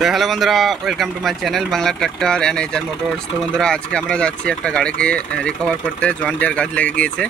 তো হ্যালো বন্ধুরা, welcome to my channel Bangla tractor and HR motors. তো বন্ধুরা, আজকে আমরা যাচ্ছি একটা গাড়িকে রিকভার করতে। জন ডিয়ার গাছ লেগে গিয়েছে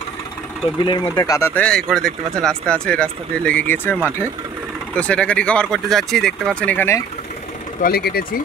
তো বিলের মধ্যে কাদাতে, এই করে দেখতে পাচ্ছেন রাস্তা আছে, এই রাস্তা দিয়ে লেগে গিয়েছে মাঠে। তো সেটাকে রিকভার করতে যাচ্ছি। দেখতে পাচ্ছেন এখানে ট্রলি কেটেছি,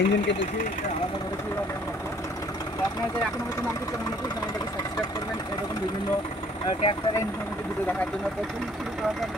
ইঞ্জিন কেটেছি, আলাদা করেছি। তো আপনারা যারা এখনও পর্যন্ত আমাকে চ্যানেলটাকে সাবস্ক্রাইব করবেন এরকম বিভিন্ন ট্র্যাক্টরের ইনফরমেটিভ ভিডিও দেখার জন্য। তো শুরু করা যাক।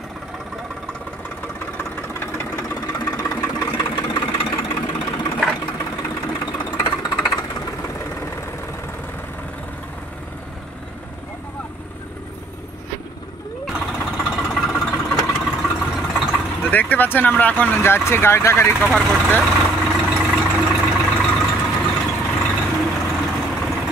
তো দেখতে পাচ্ছেন আমরা এখন যাচ্ছি গাড়িটাকে রিকভার করতে।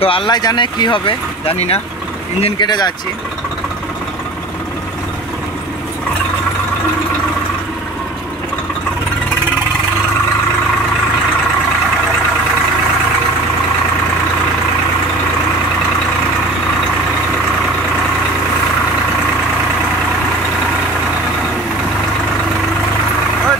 তো আল্লাহ জানে কি হবে, জানি না। ইঞ্জিন কেটে যাচ্ছি।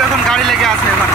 দেখুন গাড়ি লেগে আছে এবার।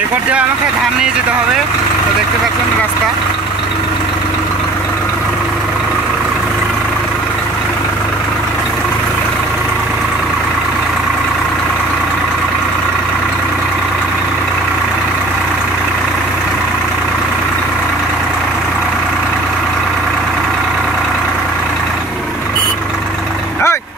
এরপর যে আমাকে ধান নিয়ে যেতে হবে। তো দেখতে পাচ্ছেন রাস্তা।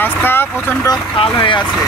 রাস্তা প্রচণ্ড খাল হয়ে আছে,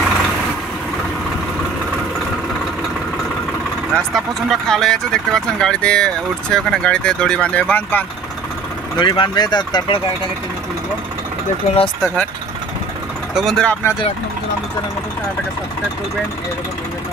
রাস্তা প্রচণ্ড খাল হয়ে আছে। দেখতে পাচ্ছেন গাড়িতে উঠছে, ওখানে গাড়িতে দড়ি বাঁধবে, দড়ি বাঁধবে, তারপরে গাড়িটাকে টেনে তুলবো। দেখুন রাস্তাঘাট। তো বন্ধুরা, আপনারা যারা এখনো পর্যন্ত আমাদের চ্যানেল নতুন, চ্যানেলটাকে সাবস্ক্রাইব করবেন এরকম বিভিন্ন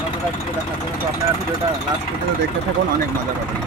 মজাদার ভিডিও দেখার জন্য। তো আপনারা ভিডিওটা লাস্ট পর্যন্ত দেখতে থাকুন, অনেক মজা পাবেন।